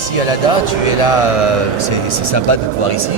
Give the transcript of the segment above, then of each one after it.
ici à l'ADA, tu es là, c'est sympa de te voir ici,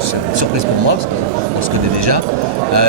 c'est une surprise pour moi parce qu'on se connaît déjà.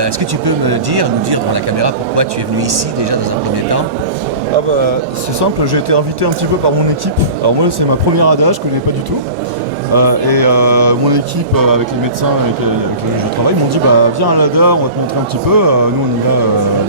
Est-ce que tu peux nous dire devant la caméra pourquoi tu es venu ici déjà dans un premier temps? C'est simple, j'ai été invité un petit peu par mon équipe. Alors moi c'est ma première ADA, je ne connais pas du tout. Mon équipe avec les médecins avec lesquels je travaille m'ont dit viens à l'ADA, on va te montrer un petit peu. Nous on y va,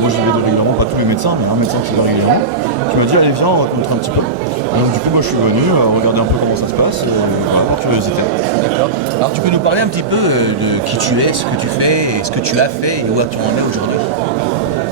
moi j'y vais régulièrement, pas tous les médecins, mais un médecin qui y va régulièrement, qui m'a dit allez viens, on va te montrer un petit peu. Et donc du coup je suis venu regarder un peu comment ça se passe, par curiosité. D'accord. Alors tu peux nous parler un petit peu de qui tu es, ce que tu fais, et ce que tu as fait et où tu en es aujourd'hui?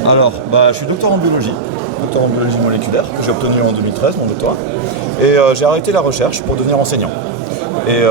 Alors je suis docteur en biologie moléculaire, que j'ai obtenu en 2013, mon doctorat. Et j'ai arrêté la recherche pour devenir enseignant. Et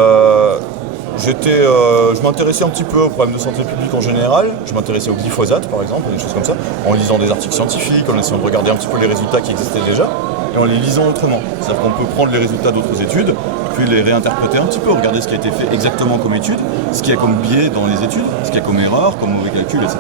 je m'intéressais un petit peu aux problèmes de santé publique en général. Je m'intéressais au glyphosate par exemple, des choses comme ça, en lisant des articles scientifiques, en essayant de regarder un petit peu les résultats qui existaient déjà, et en les lisant autrement. C'est-à-dire qu'on peut prendre les résultats d'autres études, puis les réinterpréter un petit peu, regarder ce qui a été fait exactement comme étude, ce qu'il y a comme biais dans les études, ce qu'il y a comme erreur, comme mauvais calcul, etc.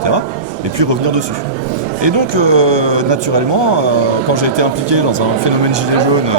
Et puis revenir dessus. Et donc, naturellement, quand j'ai été impliqué dans un phénomène gilet jaune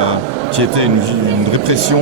qui était une répression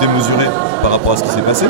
démesurée par rapport à ce qui s'est passé,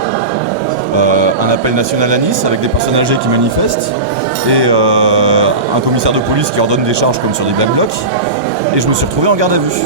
un appel national à Nice avec des personnes âgées qui manifestent et un commissaire de police qui ordonne des charges comme sur des black blocs, et je me suis retrouvé en garde à vue.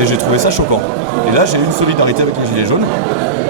Et j'ai trouvé ça choquant. Et là, j'ai eu une solidarité avec les gilets jaunes,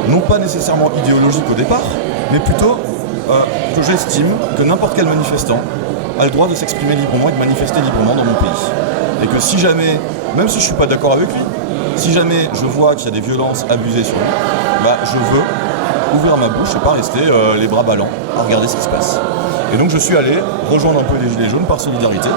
non pas nécessairement idéologique au départ, mais plutôt que j'estime que n'importe quel manifestant a le droit de s'exprimer librement et de manifester librement dans mon pays. Et que si jamais, même si je ne suis pas d'accord avec lui, si jamais je vois qu'il y a des violences abusées sur lui, je veux ouvrir ma bouche et pas rester les bras ballants à regarder ce qui se passe. Et donc je suis allé rejoindre un peu les Gilets jaunes par solidarité.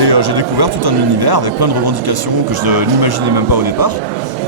Et j'ai découvert tout un univers avec plein de revendications que je n'imaginais même pas au départ.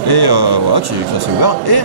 Et qui est assez ouvert. Et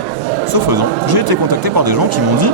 ce faisant, j'ai été contacté par des gens qui m'ont dit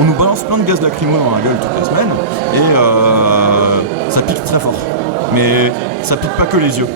on nous balance plein de gaz lacrymo dans la gueule toute la semaine et ça pique très fort. Mais ça pique pas que les yeux.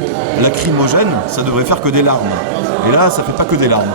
Lacrymogène, ça devrait faire que des larmes. Et là, ça fait pas que des larmes.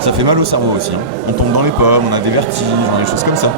Ça fait mal au cerveau aussi. On tombe dans les pommes, on a des vertiges, des choses comme ça.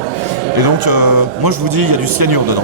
Et donc, moi je vous dis, il y a du cyanure dedans.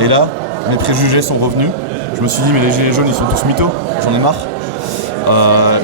Et là, mes préjugés sont revenus. Je me suis dit, mais les gilets jaunes, ils sont tous mythos. J'en ai marre.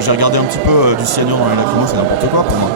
J'ai regardé un petit peu du cyanure dans les lacrymos, c'est n'importe quoi pour moi.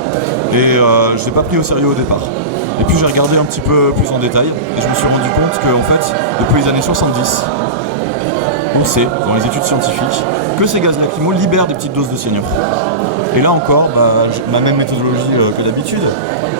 Et je l'ai pas pris au sérieux au départ. Et puis j'ai regardé un petit peu plus en détail et je me suis rendu compte qu'en fait, depuis les années 70, on sait, dans les études scientifiques, que ces gaz lacrymaux libèrent des petites doses de cyanure. Et là encore, ma même méthodologie que d'habitude.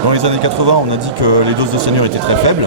Dans les années 80, on a dit que les doses de cyanure étaient très faibles,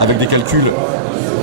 avec des calculs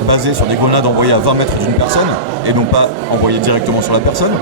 basés sur des grenades envoyées à 20 mètres d'une personne, et non pas envoyées directement sur la personne.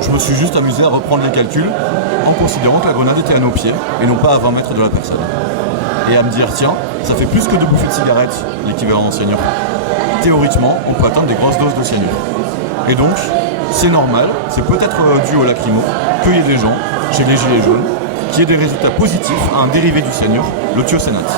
Je me suis juste amusé à reprendre les calculs en considérant que la grenade était à nos pieds, et non pas à 20 mètres de la personne. Et à me dire, tiens, ça fait plus que 2 bouffées de cigarette, l'équivalent en cyanure. Théoriquement, on peut atteindre des grosses doses de cyanure. Et donc, c'est normal, c'est peut-être dû au lacrymo, qu'il y ait des gens, chez les gilets jaunes, qui aient des résultats positifs à un dérivé du cyanure, le thiocénate.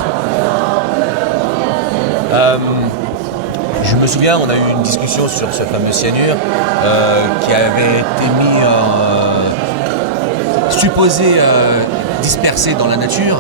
Je me souviens, on a eu une discussion sur ce fameux cyanure qui avait été supposé dispersé dans la nature.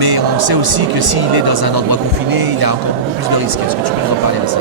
Mais on sait aussi que s'il est dans un endroit confiné, il a encore beaucoup plus de risques. Est-ce que tu peux nous en parler de ça?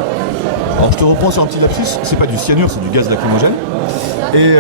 Alors je te reprends sur un petit lapsus, c'est pas du cyanure, c'est du gaz lacrymogène. Et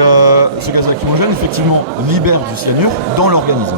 ce gaz lacrymogène, effectivement, libère du cyanure dans l'organisme.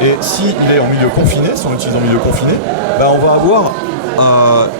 Et s'il est en milieu confiné, si on l'utilise en milieu confiné, on va avoir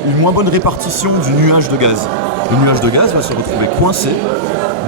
une moins bonne répartition du nuage de gaz. Le nuage de gaz va se retrouver coincé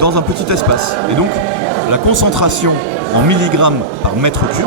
dans un petit espace. Et donc, la concentration en milligrammes par mètre cube,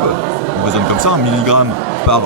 on raisonne comme ça, 1 milligramme par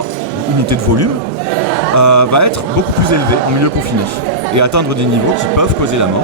unité de volume, va être beaucoup plus élevé en milieu confiné et atteindre des niveaux qui peuvent causer la mort.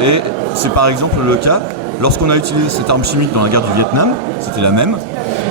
Et c'est par exemple le cas lorsqu'on a utilisé cette arme chimique dans la guerre du Vietnam, c'était la même.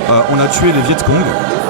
On a tué les Viet Cong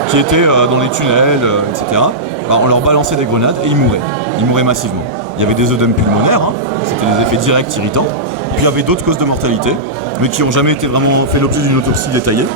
qui étaient dans les tunnels, etc. Alors, on leur balançait des grenades et ils mouraient massivement. Il y avait des œdèmes pulmonaires, c'était des effets directs irritants. Puis il y avait d'autres causes de mortalité, mais qui n'ont jamais été vraiment fait l'objet d'une autopsie détaillée.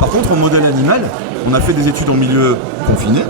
Par contre, en modèle animal, on a fait des études en milieu confiné.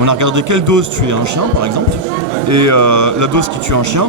On a regardé quelle dose tuait un chien, par exemple. Et la dose qui tue un chien,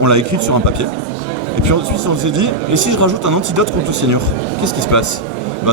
on l'a écrite sur un papier. Et puis ensuite, on s'est dit, et si je rajoute un antidote contre le cyanure, qu'est-ce qui se passe?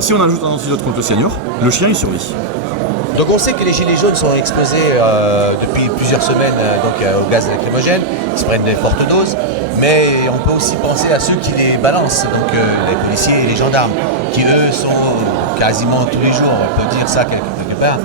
Si on ajoute un antidote contre le cyanure, le chien, il survit. Donc on sait que les gilets jaunes sont exposés depuis plusieurs semaines au gaz lacrymogène, ils se prennent des fortes doses. mais on peut aussi penser à ceux qui les balancent, donc les policiers et les gendarmes, qui eux sont quasiment tous les jours, on peut dire ça quelque part,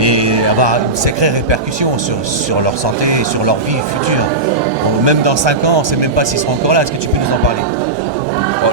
et avoir une sacrée répercussion sur leur santé et sur leur vie future. Bon, même dans 5 ans, on ne sait même pas s'ils seront encore là. Est-ce que tu peux nous en parler?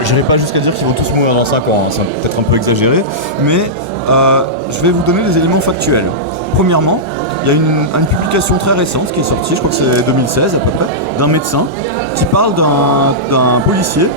Je n'irai pas jusqu'à dire qu'ils vont tous mourir dans 5 ans, hein, c'est peut-être un peu exagéré, mais je vais vous donner des éléments factuels. Premièrement, il y a une publication très récente qui est sortie, je crois que c'est 2016 à peu près, d'un médecin qui parle d'un policier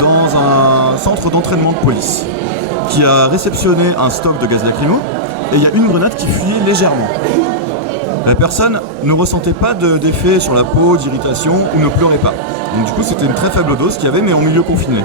dans un centre d'entraînement de police qui a réceptionné un stock de gaz lacrymo et il y a une grenade qui fuyait légèrement. La personne ne ressentait pas d'effet sur la peau, d'irritation ou ne pleurait pas. Donc du coup c'était une très faible dose qu'il y avait mais en milieu confiné.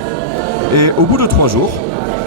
Et au bout de 3 jours,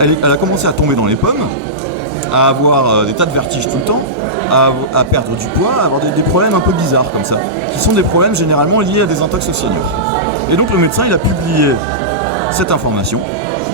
elle a commencé à tomber dans les pommes, à avoir des tas de vertiges tout le temps, à perdre du poids, à avoir des problèmes un peu bizarres comme ça, qui sont des problèmes généralement liés à des intox au cyanure. Et donc le médecin il a publié cette information,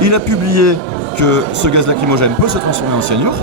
il a publié que ce gaz lacrymogène peut se transformer en cyanure,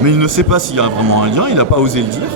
mais il ne sait pas s'il y a vraiment un lien, il n'a pas osé le dire,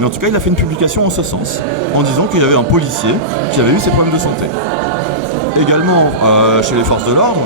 mais en tout cas il a fait une publication en ce sens, en disant qu'il y avait un policier qui avait eu ces problèmes de santé. Également chez les forces de l'ordre,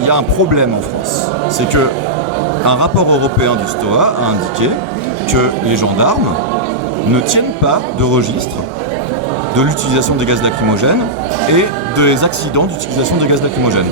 il y a un problème en France, c'est que un rapport européen du STOA a indiqué que les gendarmes ne tiennent pas de registre de l'utilisation des gaz lacrymogènes et des accidents d'utilisation des gaz lacrymogènes.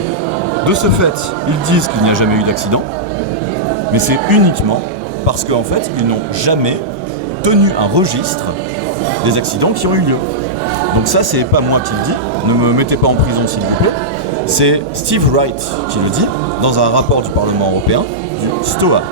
De ce fait, ils disent qu'il n'y a jamais eu d'accident, mais c'est uniquement parce qu'en fait, ils n'ont jamais tenu un registre des accidents qui ont eu lieu. Donc ça, c'est pas moi qui le dis, ne me mettez pas en prison s'il vous plaît, c'est Steve Wright qui le dit dans un rapport du Parlement européen, du STOA.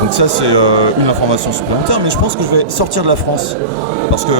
Donc ça c'est une information supplémentaire, mais je pense que je vais sortir de la France parce que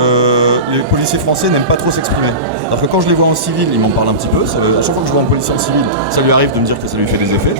les policiers français n'aiment pas trop s'exprimer. Alors que quand je les vois en civil, ils m'en parlent un petit peu, à chaque fois que je vois un policier en civil, ça lui arrive de me dire que ça lui fait des effets.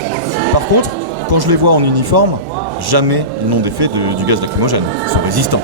Par contre, quand je les vois en uniforme, jamais ils n'ont d'effet du gaz lacrymogène, ils sont résistants.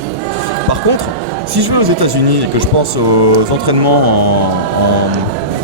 Par contre, si je vais aux États-Unis et que je pense aux entraînements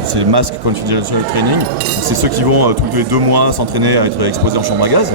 c'est Mask Confidential Training, c'est ceux qui vont tous les 2 mois s'entraîner à être exposés en chambre à gaz.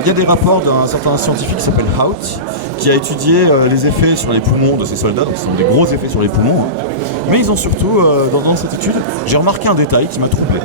Il y a des rapports d'un certain scientifique qui s'appelle Hout, qui a étudié les effets sur les poumons de ces soldats, donc ce sont des gros effets sur les poumons. Hein. Mais ils ont surtout, dans cette étude, j'ai remarqué un détail qui m'a troublé.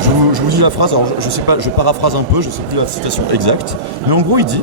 Je vous dis la phrase, alors je sais pas, je paraphrase un peu, je ne sais plus la citation exacte, mais en gros il dit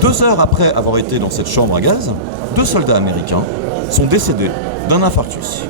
2 heures après avoir été dans cette chambre à gaz, 2 soldats américains sont décédés d'un infarctus.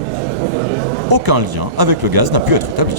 Aucun lien avec le gaz n'a pu être établi.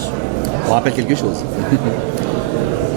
On rappelle quelque chose.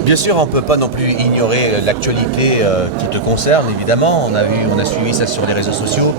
Bien sûr, on ne peut pas non plus ignorer l'actualité qui te concerne, évidemment. On a suivi ça sur les réseaux sociaux.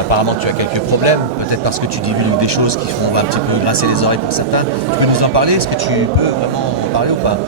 Apparemment, tu as quelques problèmes, peut-être parce que tu divulgues des choses qui font un petit peu grincer les oreilles pour certains. Tu peux nous en parler? Est-ce que tu peux vraiment en parler ou pas?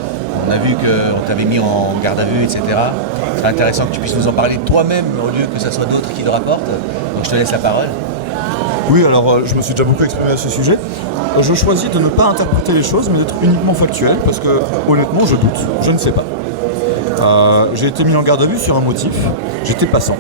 On a vu qu'on t'avait mis en garde à vue, etc. Ce serait intéressant que tu puisses nous en parler toi-même au lieu que ce soit d'autres qui le rapportent. Donc je te laisse la parole. Oui, alors je me suis déjà beaucoup exprimé à ce sujet. Je choisis de ne pas interpréter les choses, mais d'être uniquement factuel, parce que honnêtement, je doute, je ne sais pas. J'ai été mis en garde à vue sur un motif, j'étais passant.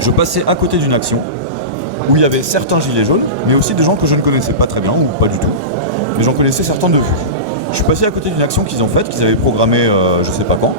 Je passais à côté d'une action où il y avait certains gilets jaunes, mais aussi des gens que je ne connaissais pas très bien, ou pas du tout, mais j'en connaissais certains de vue. Je suis passé à côté d'une action qu'ils ont faite, qu'ils avaient programmée je ne sais pas quand,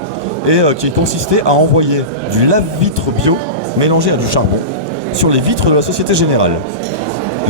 et qui consistait à envoyer du lave-vitre bio mélangé à du charbon sur les vitres de la Société Générale.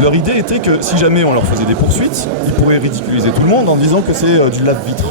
Leur idée était que si jamais on leur faisait des poursuites, ils pourraient ridiculiser tout le monde en disant que c'est du lave-vitre.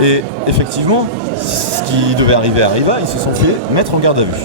Et effectivement, ce qui devait arriver arriva, ils se sont fait mettre en garde à vue.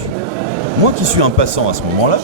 Moi qui suis un passant à ce moment-là,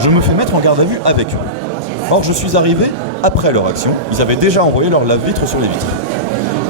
je me fais mettre en garde à vue avec eux. Or, je suis arrivé après leur action, ils avaient déjà envoyé leur lave-vitre sur les vitres.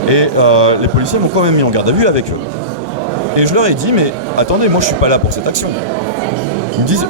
Et les policiers m'ont quand même mis en garde à vue avec eux. Et je leur ai dit, mais attendez, moi je suis pas là pour cette action. Ils me disent,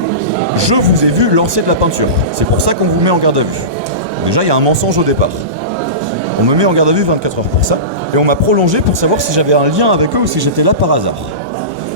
je vous ai vu lancer de la peinture, c'est pour ça qu'on vous met en garde à vue. Déjà, il y a un mensonge au départ. On me met en garde à vue 24 heures pour ça, et on m'a prolongé pour savoir si j'avais un lien avec eux ou si j'étais là par hasard.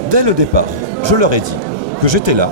Dès le départ, je leur ai dit que j'étais là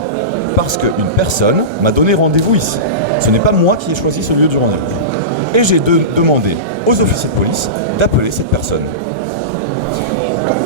parce qu'une personne m'a donné rendez-vous ici. Ce n'est pas moi qui ai choisi ce lieu du rendez-vous. Et j'ai demandé aux officiers de police d'appeler cette personne.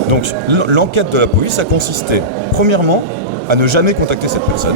Donc l'enquête de la police a consisté, premièrement, à ne jamais contacter cette personne.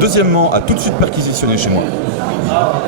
Deuxièmement, à tout de suite perquisitionner chez moi.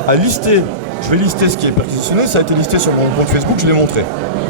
À lister, je vais lister ce qui est perquisitionné, ça a été listé sur mon compte Facebook, je l'ai montré.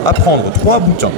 À prendre 3 bouquins.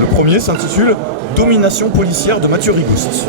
Le premier s'intitule « Domination policière de Mathieu Rigouste ».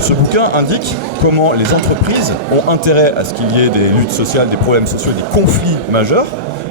Ce bouquin indique comment les entreprises ont intérêt à ce qu'il y ait des luttes sociales, des problèmes sociaux, des conflits majeurs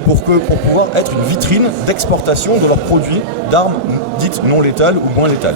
pour pouvoir être une vitrine d'exportation de leurs produits d'armes dites non létales ou moins létales.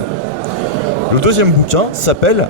Le deuxième bouquin s'appelle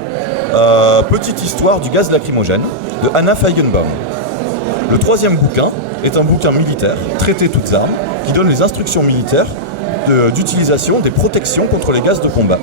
Petite histoire du gaz lacrymogène de Anna Feigenbaum. Le troisième bouquin est un bouquin militaire, Traité toutes armes, qui donne les instructions militaires d'utilisation des protections contre les gaz de combat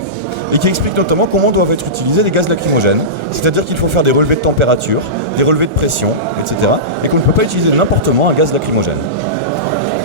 et qui explique notamment comment doivent être utilisés les gaz lacrymogènes, c'est-à-dire qu'il faut faire des relevés de température, des relevés de pression, etc. et qu'on ne peut pas utiliser n'importe comment un gaz lacrymogène.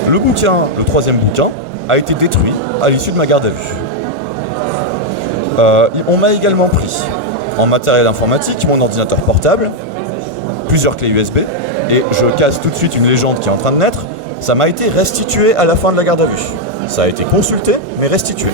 Le troisième bouquin, a été détruit à l'issue de ma garde à vue. On m'a également pris en matériel informatique, mon ordinateur portable, plusieurs clés USB, et je casse tout de suite une légende qui est en train de naître, ça m'a été restitué à la fin de la garde à vue. Ça a été consulté, mais restitué.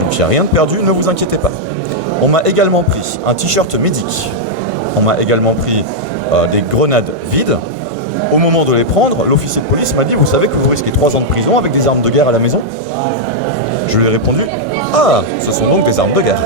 Donc il n'y a rien de perdu, ne vous inquiétez pas. On m'a également pris un t-shirt médic. On m'a également pris des grenades vides. Au moment de les prendre, l'officier de police m'a dit « Vous savez que vous risquez 3 ans de prison avec des armes de guerre à la maison ?» Je lui ai répondu « Ah, ce sont donc des armes de guerre. »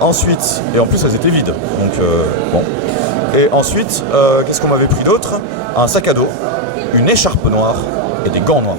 Ensuite, et en plus elles étaient vides, donc bon. Et ensuite, qu'est-ce qu'on m'avait pris d'autre? Un sac à dos, une écharpe noire et des gants noirs.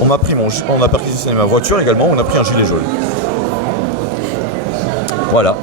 On a perquisitionné ma voiture également, on a pris un gilet jaune. Voilà.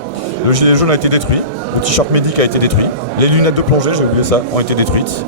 Le gilet jaune a été détruit, le t-shirt médic a été détruit, les lunettes de plongée, j'ai oublié ça, ont été détruites.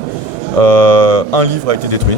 Un livre a été détruit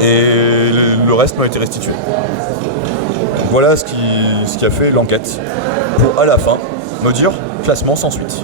et le reste m'a été restitué. Donc voilà ce qui a fait l'enquête pour à la fin me dire classement sans suite.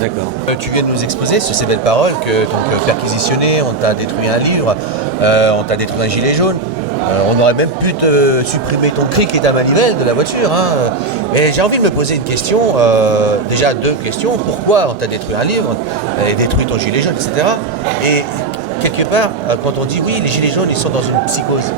D'accord. Tu viens de nous exposer sur ces belles paroles que donc perquisitionné, on t'a détruit un livre, on t'a détruit un gilet jaune. On aurait même pu te supprimer ton cric et ta manivelle de la voiture. Hein. Et j'ai envie de me poser une question, déjà 2 questions. Pourquoi on t'a détruit un livre et détruit ton gilet jaune, etc. Et quelque part, quand on dit oui, les gilets jaunes, ils sont dans une psychose.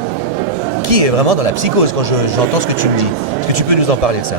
Qui est vraiment dans la psychose quand j'entends ce que tu me dis? Est-ce que tu peux nous en parler de ça?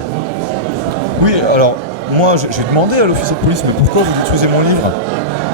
Oui, alors moi j'ai demandé à l'officier de police, mais pourquoi vous détruisez mon livre?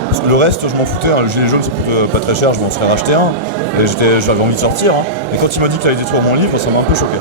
Parce que le reste, je m'en foutais, hein. Le gilet jaune ça coûte pas très cher, je m'en serais racheté un, et j'avais envie de sortir. Hein. Et quand il m'a dit qu'il allait détruire mon livre, ça m'a un peu choqué.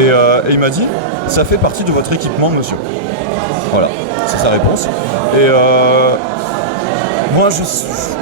Et il m'a dit, ça fait partie de votre équipement, monsieur. Voilà, c'est sa réponse. Et moi,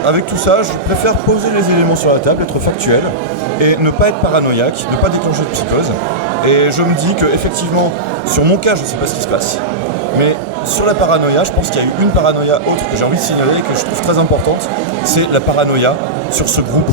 avec tout ça, je préfère poser les éléments sur la table, être factuel, et ne pas être paranoïaque, ne pas déclencher de psychose. Et je me dis qu'effectivement, sur mon cas, je ne sais pas ce qui se passe, mais sur la paranoïa, je pense qu'il y a eu une paranoïa autre que j'ai envie de signaler et que je trouve très importante, c'est la paranoïa sur ce groupe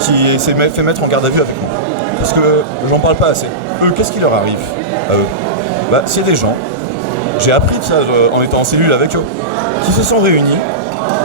qui s'est fait mettre en garde à vue avec moi. Parce que j'en parle pas assez. Eux, qu'est-ce qui leur arrive à eux? C'est des gens, j'ai appris ça en étant en cellule avec eux, qui se sont réunis,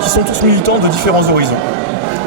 qui sont tous militants de différents horizons,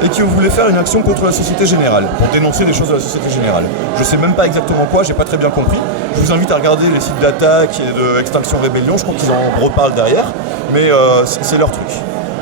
et qui voulaient faire une action contre la société générale, pour dénoncer des choses de la société générale. Je sais même pas exactement quoi, j'ai pas très bien compris. Je vous invite à regarder les sites d'attaque et de Extinction Rébellion, je crois qu'ils en reparlent derrière, mais c'est leur truc.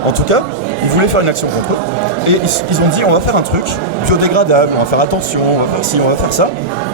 En tout cas, ils voulaient faire une action contre eux, et ils ont dit on va faire un truc biodégradable, on va faire attention, on va faire ci, on va faire ça,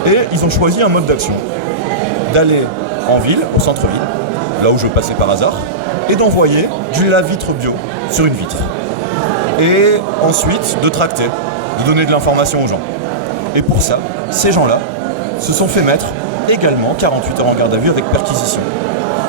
et ils ont choisi un mode d'action. D'aller en ville, au centre-ville, là où je passais par hasard, et d'envoyer du lave-vitre bio sur une vitre. Et ensuite de tracter, de donner de l'information aux gens. Et pour ça, ces gens-là se sont fait mettre également 48 heures en garde à vue avec perquisition.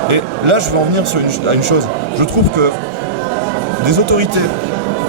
Et là, je vais en venir à une chose. Je trouve que des autorités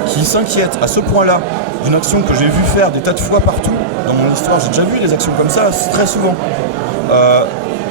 qui s'inquiètent à ce point-là d'une action que j'ai vu faire des tas de fois partout dans mon histoire, j'ai déjà vu des actions comme ça très souvent.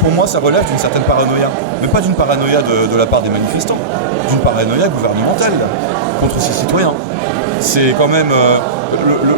Pour moi, ça relève d'une certaine paranoïa, mais pas d'une paranoïa de la part des manifestants, d'une paranoïa gouvernementale contre ses citoyens. C'est quand même...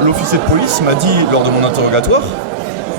l'officier de police m'a dit lors de mon interrogatoire,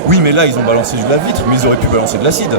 oui mais là ils ont balancé du lave-vitre, mais ils auraient pu balancer de l'acide.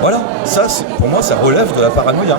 Voilà, ça pour moi ça relève de la paranoïa.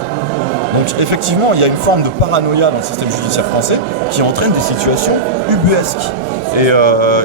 Donc effectivement il y a une forme de paranoïa dans le système judiciaire français qui entraîne des situations ubuesques. Et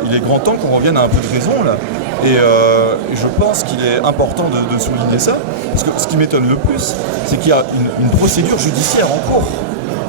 il est grand temps qu'on revienne à un peu de raison là. Et je pense qu'il est important de souligner ça, parce que ce qui m'étonne le plus, c'est qu'il y a une procédure judiciaire en cours.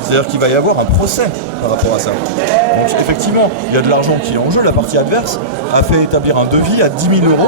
C'est-à-dire qu'il va y avoir un procès par rapport à ça. Donc effectivement, il y a de l'argent qui est en jeu. La partie adverse a fait établir un devis à 10 000 euros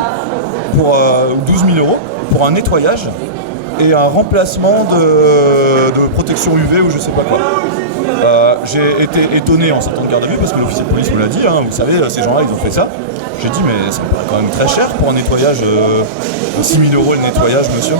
ou 12 000 euros pour un nettoyage et un remplacement de protection UV ou je sais pas quoi. J'ai été étonné en sortant de garde à vue parce que l'officier de police me l'a dit, hein, vous savez, ces gens-là, ils ont fait ça. J'ai dit mais ça me paraît quand même très cher pour un nettoyage, 6 000 € le nettoyage monsieur.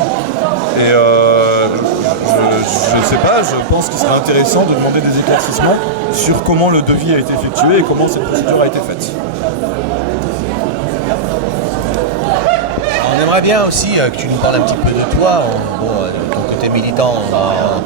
Et je ne sais pas, je pense qu'il serait intéressant de demander des éclaircissements sur comment le devis a été effectué et comment cette procédure a été faite. On aimerait bien aussi que tu nous parles un petit peu de toi. Ton côté militant,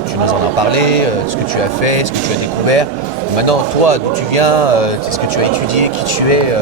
tu nous en as parlé, ce que tu as fait, ce que tu as découvert. Maintenant, toi, d'où tu viens, ce que tu as étudié, qui tu es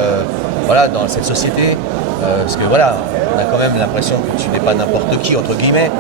dans cette société. Parce que voilà, on a quand même l'impression que tu n'es pas n'importe qui, entre guillemets.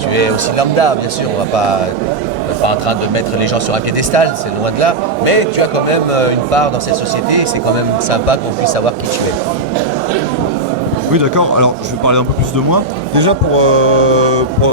Tu es aussi lambda, bien sûr. On ne va pas en train de mettre les gens sur un piédestal, c'est loin de là. Mais tu as quand même une part dans cette société et c'est quand même sympa qu'on puisse savoir qui tu es. Oui d'accord, alors je vais parler un peu plus de moi. Déjà pour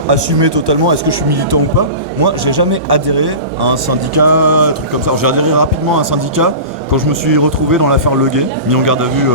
assumer totalement est-ce que je suis militant ou pas, moi j'ai jamais adhéré à un syndicat, un truc comme ça. J'ai adhéré rapidement à un syndicat quand je me suis retrouvé dans l'affaire Leguet, mis en garde à vue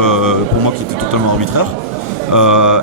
pour moi qui était totalement arbitraire.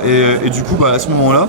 Et du coup à ce moment-là,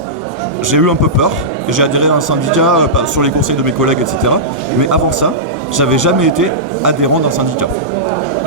j'ai eu un peu peur. J'ai adhéré à un syndicat sur les conseils de mes collègues, etc. Mais avant ça, j'avais jamais été adhérent d'un syndicat.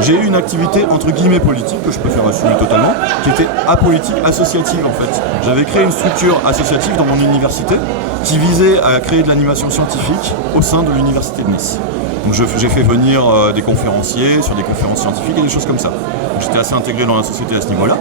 J'ai eu une activité entre guillemets politique, que je préfère assumer totalement, qui était apolitique, associative en fait. J'avais créé une structure associative dans mon université qui visait à créer de l'animation scientifique au sein de l'université de Nice. Donc j'ai fait venir des conférenciers sur des conférences scientifiques et des choses comme ça. Donc j'étais assez intégré dans la société à ce niveau-là.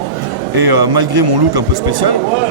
Et malgré mon look un peu spécial,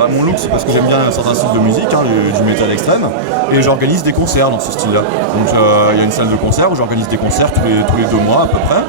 mon look c'est parce que j'aime bien un certain style de musique, du métal extrême, et j'organise des concerts dans ce style-là. Donc il y a une salle de concert où j'organise des concerts tous les 2 mois à peu près.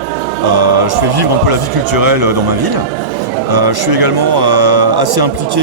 Je fais vivre un peu la vie culturelle dans ma ville. Je suis également assez impliqué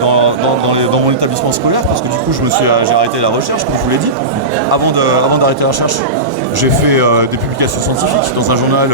dans mon établissement scolaire parce que du coup j'ai arrêté la recherche, comme je vous l'ai dit. Avant d'arrêter la recherche, j'ai fait des publications scientifiques dans un journal.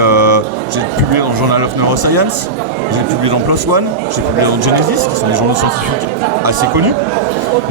J'ai publié dans le Journal of Neuroscience, j'ai publié dans PLOS ONE, j'ai publié dans Genesis, qui sont des journaux scientifiques assez connus.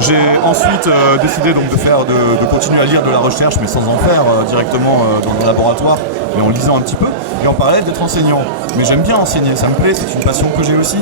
J'ai ensuite décidé donc de continuer à lire de la recherche, mais sans en faire directement dans le laboratoire, mais en lisant un petit peu, et en parallèle d'être enseignant. Mais j'aime bien enseigner, ça me plaît, c'est une passion que j'ai aussi.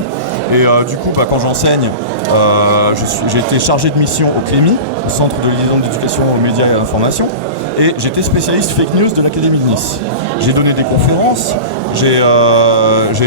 Et du coup, quand j'enseigne, j'ai été chargé de mission au CLEMI, au Centre de liaison d'éducation aux médias et à l'information, et j'étais spécialiste fake news de l'Académie de Nice. J'ai donné des conférences, j'ai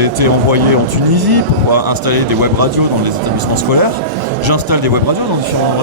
été envoyé en Tunisie pour installer des web radios dans les établissements scolaires. J'ai installé des web radios dans différents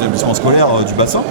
établissements scolaires du bassin.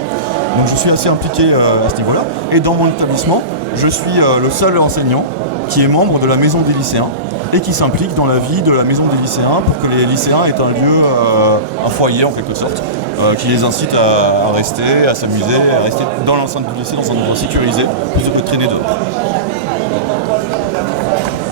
Donc je suis assez impliqué à ce niveau-là. Et dans mon établissement, je suis le seul enseignant qui est membre de la maison des lycéens et qui s'implique dans la vie de la maison des lycéens pour que les lycéens aient un lieu, un foyer en quelque sorte, qui les incite à rester, à s'amuser, à rester dans l'enceinte du lycée, dans un endroit sécurisé, plutôt que de traîner dehors.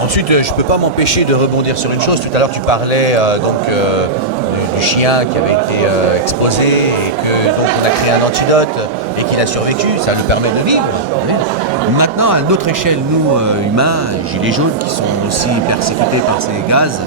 Ensuite, je ne peux pas m'empêcher de rebondir sur une chose. Tout à l'heure, tu parlais du chien qui avait été exposé et que donc on a créé un antidote et qu'il a survécu. Ça le permet de vivre. Maintenant, à notre échelle, nous, humains, gilets jaunes, qui sont aussi persécutés par ces gaz,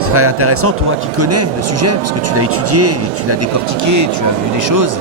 ce serait intéressant, toi qui connais le sujet, parce que tu l'as étudié, et tu l'as décortiqué, tu as vu des choses,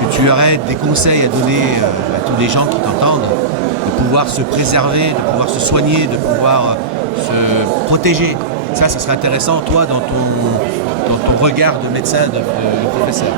que tu aurais des conseils à donner à tous les gens qui t'entendent, de pouvoir se préserver, de pouvoir se soigner, de pouvoir se protéger. Ça serait intéressant, toi, dans ton regard de médecin, de professeur.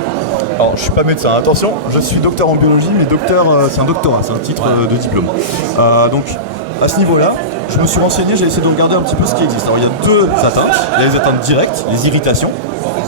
Alors, je ne suis pas médecin, attention, je suis docteur en biologie, mais docteur, c'est un doctorat, c'est un titre de diplôme. Donc, à ce niveau-là, je me suis renseigné, j'ai essayé de regarder un petit peu ce qui existe. Alors, il y a 2 atteintes. Il y a les atteintes directes, les irritations,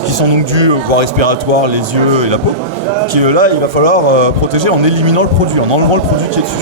qui sont donc dues aux voies respiratoires, les yeux et la peau, qui là, il va falloir protéger en éliminant le produit, en enlevant le produit qui est dessus.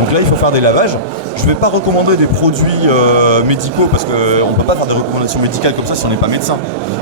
Donc là, il faut faire des lavages. Je ne vais pas recommander des produits médicaux parce qu'on ne peut pas faire des recommandations médicales comme ça si on n'est pas médecin.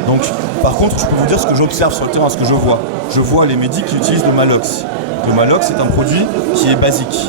Donc, par contre, je peux vous dire ce que j'observe sur le terrain, ce que je vois. Je vois les médics qui utilisent le Malox. Le Malox est un produit qui est basique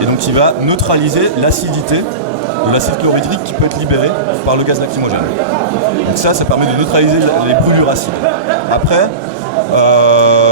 et donc qui va neutraliser l'acidité de l'acide chlorhydrique qui peut être libéré par le gaz lacrymogène. Donc ça permet de neutraliser les brûlures acides. Après,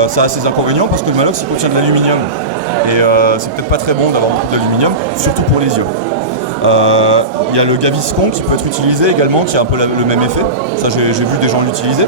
ça a ses inconvénients parce que le Malox il contient de l'aluminium et c'est peut-être pas très bon d'avoir beaucoup d'aluminium, surtout pour les yeux. Il y a le Gaviscon qui peut être utilisé également, qui a un peu le même effet. Ça j'ai vu des gens l'utiliser.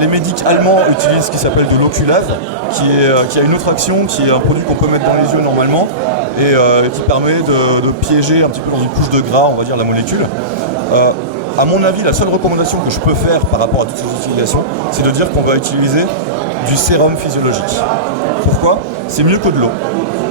Les médics allemands utilisent ce qui s'appelle de l'Oculave, qui a une autre action, qui est un produit qu'on peut mettre dans les yeux normalement et qui permet de piéger un petit peu dans une couche de gras, on va dire, la molécule. À mon avis, la seule recommandation que je peux faire par rapport à toutes ces utilisations, c'est de dire qu'on va utiliser du sérum physiologique. Pourquoi ? C'est mieux que de l'eau.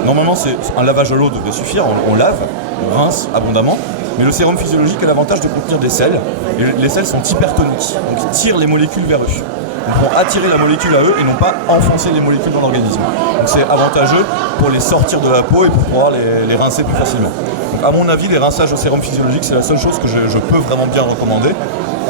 Normalement, un lavage à l'eau devrait suffire, on lave, on rince abondamment, mais le sérum physiologique a l'avantage de contenir des sels, et les sels sont hypertoniques, donc ils tirent les molécules vers eux. Donc vont attirer la molécule à eux et non pas enfoncer les molécules dans l'organisme. Donc c'est avantageux pour les sortir de la peau et pour pouvoir les rincer plus facilement. Donc à mon avis, les rinçages au sérum physiologique, c'est la seule chose que je peux vraiment bien recommander,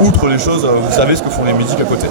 outre les choses, vous savez ce que font les médics à côté.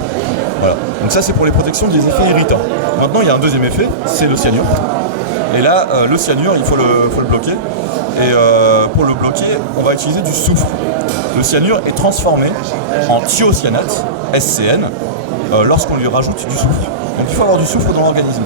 Voilà. Donc ça c'est pour les protections des effets irritants. Maintenant il y a un deuxième effet, c'est le cyanure. Et là, le cyanure, il faut le bloquer. Et pour le bloquer, on va utiliser du soufre. Le cyanure est transformé en thiocyanate, SCN, lorsqu'on lui rajoute du soufre. Donc il faut avoir du soufre dans l'organisme.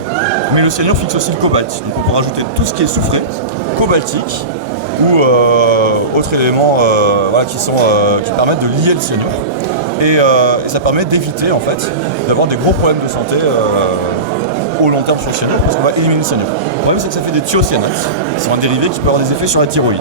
Mais le cyanure fixe aussi le cobalt. Donc on peut rajouter tout ce qui est soufré, cobaltique ou autres éléments qui permettent de lier le cyanure. Et ça permet d'éviter en fait d'avoir des gros problèmes de santé au long terme sur le cyanure, parce qu'on va éliminer le cyanure. Le problème, c'est que ça fait des thiocyanates, qui sont un dérivé qui peut avoir des effets sur la thyroïde.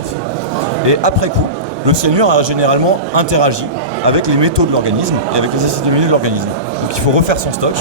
Et après coup, le cyanure a généralement interagi avec les métaux de l'organisme et avec les acides aminés de l'organisme. Donc il faut refaire son stock.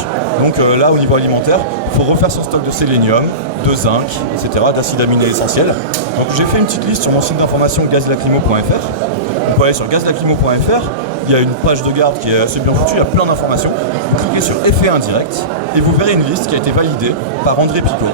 Donc là, au niveau alimentaire, il faut refaire son stock de sélénium, de zinc, etc., d'acides aminés essentiels. Donc j'ai fait une petite liste sur mon site d'information gazlacrymo.fr. Vous pouvez aller sur gazlacrymo.fr. Il y a une page de garde qui est assez bien foutue, il y a plein d'informations. Vous cliquez sur effet indirect et vous verrez une liste qui a été validée par André Picot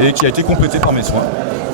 et qui a été complétée par mes soins.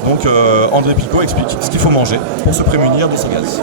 Donc André Picot explique ce qu'il faut manger pour se prémunir de ces gaz.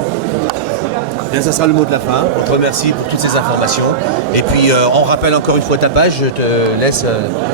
Bien, ça sera le mot de la fin. On te remercie pour toutes ces informations. Et puis on rappelle encore une fois ta page, je te laisse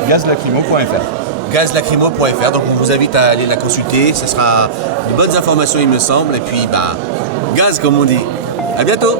gazlacrymo.fr. gazlacrymo.fr. Donc on vous invite à aller la consulter. Ce sera de bonnes informations il me semble. Et puis gaz comme on dit. À bientôt.